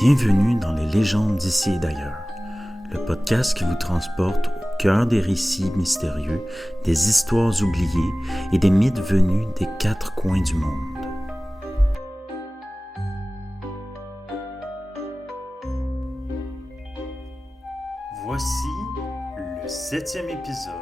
Bienvenue dans les légendes d'ici et d'ailleurs, le podcast qui vous transporte au cœur des récits mystérieux, des histoires oubliées et des mythes venus des quatre coins du monde. Voici le 7e épisode,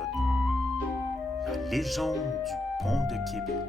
la légende du pont de Québec.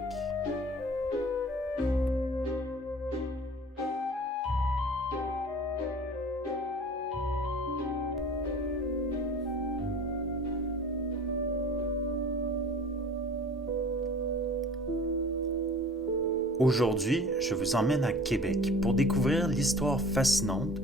Aujourd'hui, je vous emmène à Québec pour découvrir l'histoire fascinante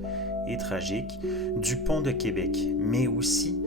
et tragique du pont de Québec, mais aussi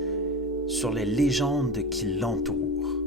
sur les légendes qui l'entourent.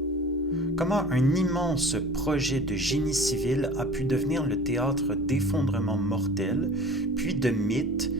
Comment un immense projet de génie civil a pu devenir le théâtre d'effondrements mortels, puis de mythes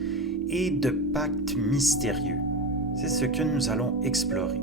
et de pactes mystérieux. C'est ce que nous allons explorer.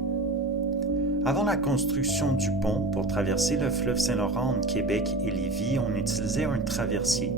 Avant la construction du pont pour traverser le fleuve Saint-Laurent entre Québec et Lévis, on utilisait un traversier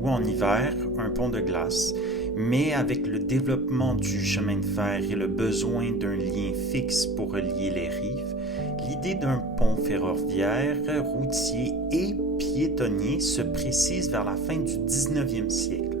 ou en hiver un pont de glace, mais avec le développement du chemin de fer et le besoin d'un lien fixe pour relier les rives, l'idée d'un pont ferroviaire, routier et piétonnier se précise vers la fin du 19e siècle.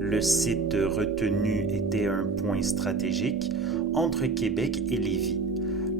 Le site retenu était un point stratégique entre Québec et Lévis,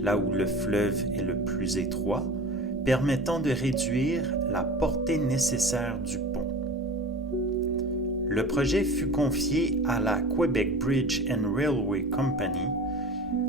là où le fleuve est le plus étroit, permettant de réduire la portée nécessaire du pont. Le projet fut confié à la Quebec Bridge and Railway Company,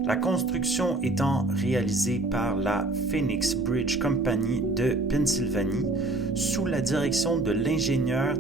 la construction étant réalisée par la Phoenix Bridge Company de Pennsylvanie sous la direction de l'ingénieur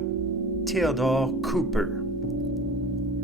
Theodore Cooper.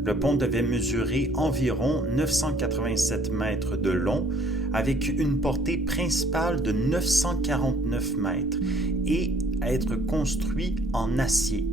Le pont devait mesurer environ 987 mètres de long avec une portée principale de 949 mètres et être construit en acier.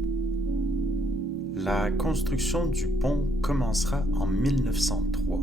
La construction du pont commencera en 1903.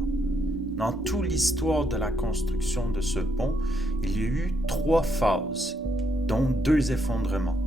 Dans toute l'histoire de la construction de ce pont, il y a eu 3 phases, dont 2 effondrements.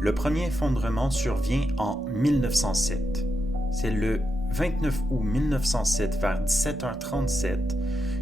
Le premier effondrement survient en 1907. C'est le 29 août 1907 vers 17h37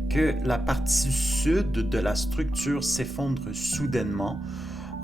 que la partie sud de la structure s'effondre soudainement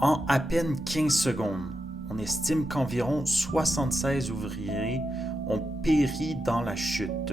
en à peine 15 secondes. On estime qu'environ 76 ouvriers ont péri dans la chute.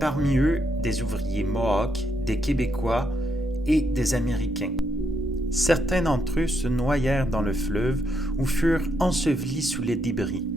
Parmi eux, des ouvriers Mohawks, des Québécois et des Américains. Certains d'entre eux se noyèrent dans le fleuve ou furent ensevelis sous les débris.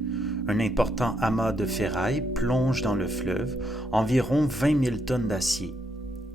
Un important amas de ferraille plonge dans le fleuve, environ 20 000 tonnes d'acier.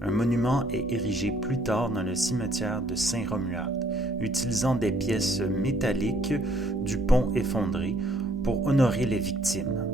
Un monument est érigé plus tard dans le cimetière de Saint-Romuald, utilisant des pièces métalliques du pont effondré pour honorer les victimes.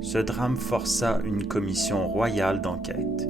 Ce drame força une commission royale d'enquête,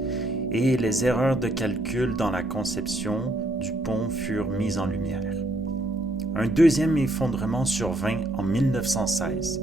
et les erreurs de calcul dans la conception du pont furent mises en lumière. Un deuxième effondrement survint en 1916.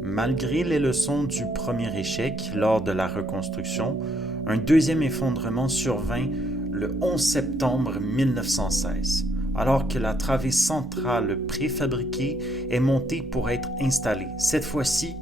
Malgré les leçons du premier échec lors de la reconstruction, un deuxième effondrement survint le 11 septembre 1916, alors que la travée centrale préfabriquée est montée pour être installée. Cette fois-ci,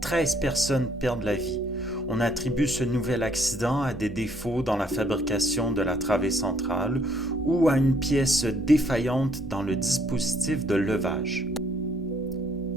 13 personnes perdent la vie. On attribue ce nouvel accident à des défauts dans la fabrication de la travée centrale ou à une pièce défaillante dans le dispositif de levage.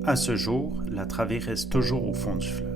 À ce jour, la travée reste toujours au fond du fleuve.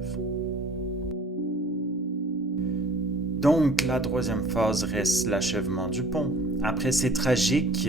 Donc, la troisième phase reste l'achèvement du pont. Après ces tragiques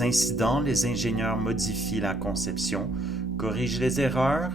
incidents, les ingénieurs modifient la conception, corrigent les erreurs.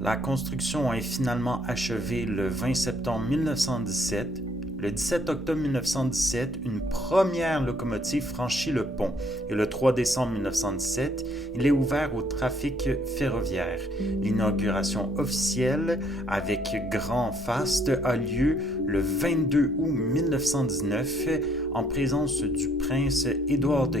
La construction est finalement achevée le 20 septembre 1917. Le 17 octobre 1917, une première locomotive franchit le pont et le 3 décembre 1917, il est ouvert au trafic ferroviaire. L'inauguration officielle avec grand faste a lieu le 22 août 1919 en présence du prince Édouard de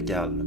Galles.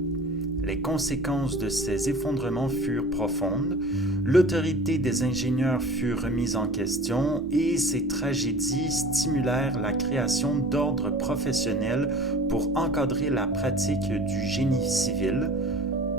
Les conséquences de ces effondrements furent profondes, l'autorité des ingénieurs fut remise en question et ces tragédies stimulèrent la création d'ordres professionnels pour encadrer la pratique du génie civil,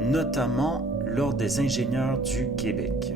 notamment l'Ordre des ingénieurs du Québec.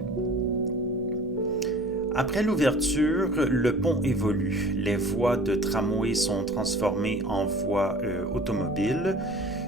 Après l'ouverture, le pont évolue. Les voies de tramway sont transformées en voies automobiles.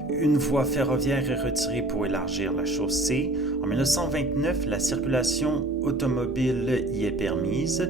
Une voie ferroviaire est retirée pour élargir la chaussée. En 1929, la circulation automobile y est permise.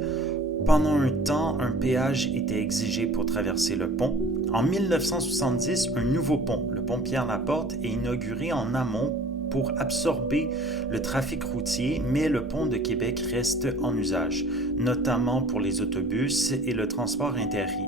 Pendant un temps, un péage était exigé pour traverser le pont. En 1970, un nouveau pont, le pont Pierre-Laporte, est inauguré en amont pour absorber le trafic routier, mais le pont de Québec reste en usage, notamment pour les autobus et le transport interrive.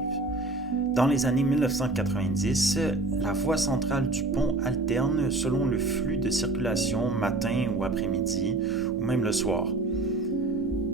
Dans les années 1990, la voie centrale du pont alterne selon le flux de circulation matin ou après-midi, ou même le soir.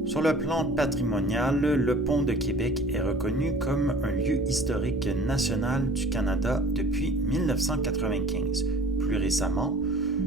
Sur le plan patrimonial, le pont de Québec est reconnu comme un lieu historique national du Canada depuis 1995. Plus récemment,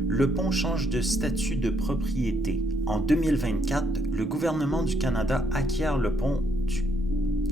le pont change de statut de propriété. En 2024, le gouvernement du Canada acquiert le pont du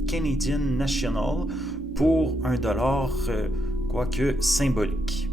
Canadian National pour $1, quoique symbolique.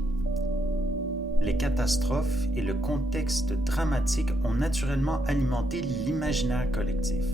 Les catastrophes et le contexte dramatique ont naturellement alimenté l'imaginaire collectif.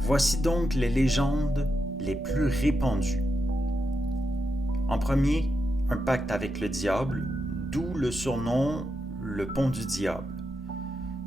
Voici donc les légendes les plus répandues. En premier, un pacte avec le diable, d'où le surnom le pont du diable.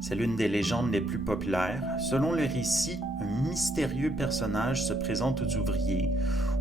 C'est l'une des légendes les plus populaires. Selon le récit, un mystérieux personnage se présente aux ouvriers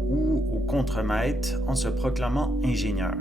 ou aux contremaîtres en se proclamant ingénieur.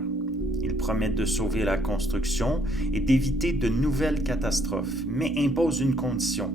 Il promet de sauver la construction et d'éviter de nouvelles catastrophes, mais impose une condition.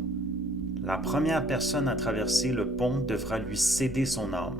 La première personne à traverser le pont devra lui céder son âme.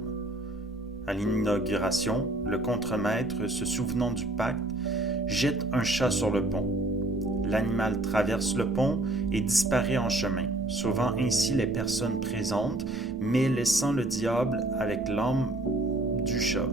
À l'inauguration, le contremaître, se souvenant du pacte, jette un chat sur le pont. L'animal traverse le pont et disparaît en chemin, sauvant ainsi les personnes présentes, mais laissant le diable avec l'âme du chat.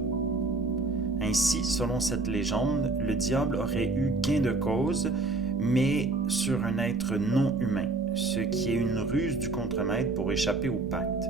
Ainsi, selon cette légende, le diable aurait eu gain de cause, mais sur un être non humain, ce qui est une ruse du contremaître pour échapper au pacte.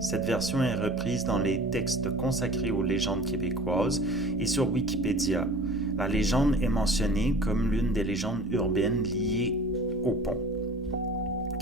Cette version est reprise dans les textes consacrés aux légendes québécoises et sur Wikipédia. La légende est mentionnée comme l'une des légendes urbaines liées au pont.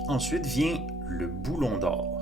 Ensuite vient le boulon d'or.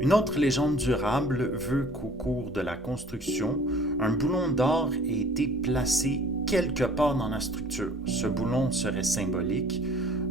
Une autre légende durable veut qu'au cours de la construction, un boulon d'or ait été placé quelque part dans la structure. Ce boulon serait symbolique,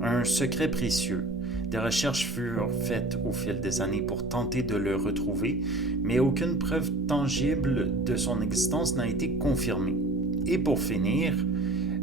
un secret précieux. Des recherches furent faites au fil des années pour tenter de le retrouver, mais aucune preuve tangible de son existence n'a été confirmée. Et pour finir,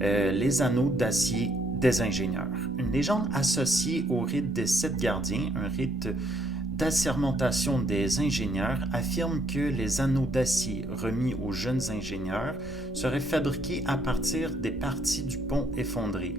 les anneaux d'acier des ingénieurs. Une légende associée au rite des 7 gardiens, un rite d'assermentation des ingénieurs, affirme que les anneaux d'acier remis aux jeunes ingénieurs seraient fabriqués à partir des parties du pont effondré.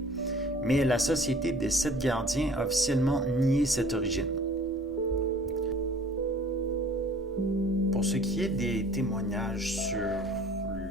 Mais la Société des 7 gardiens a officiellement nié cette origine. Pour ce qui est des témoignages sur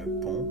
le pont,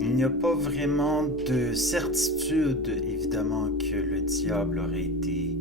il n'y a pas vraiment de certitude, évidemment, que le diable aurait été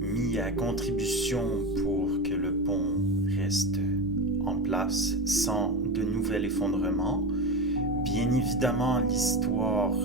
mis à contribution pour que le pont reste en place sans de nouvel effondrement. Bien évidemment, l'histoire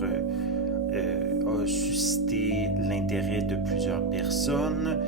a suscité l'intérêt de plusieurs personnes,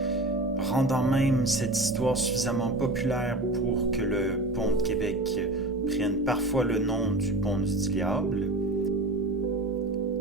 rendant même cette histoire suffisamment populaire pour que le pont de Québec prenne parfois le nom du pont du diable.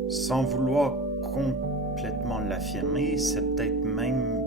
Sans vouloir complètement l'affirmer, c'est peut-être même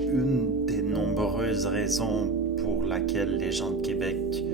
une des nombreuses raisons pour laquelle les gens de Québec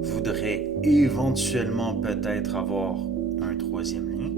voudraient éventuellement peut-être avoir un troisième lien.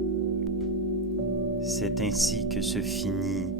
C'est ainsi que se finit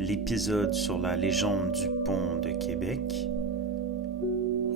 l'épisode sur la légende du pont de Québec.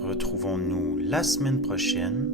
Retrouvons-nous la semaine prochaine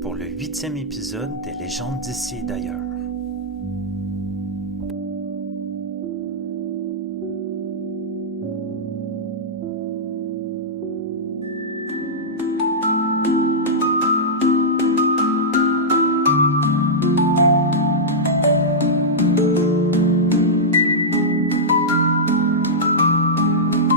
pour le 8e épisode des légendes d'ici et d'ailleurs.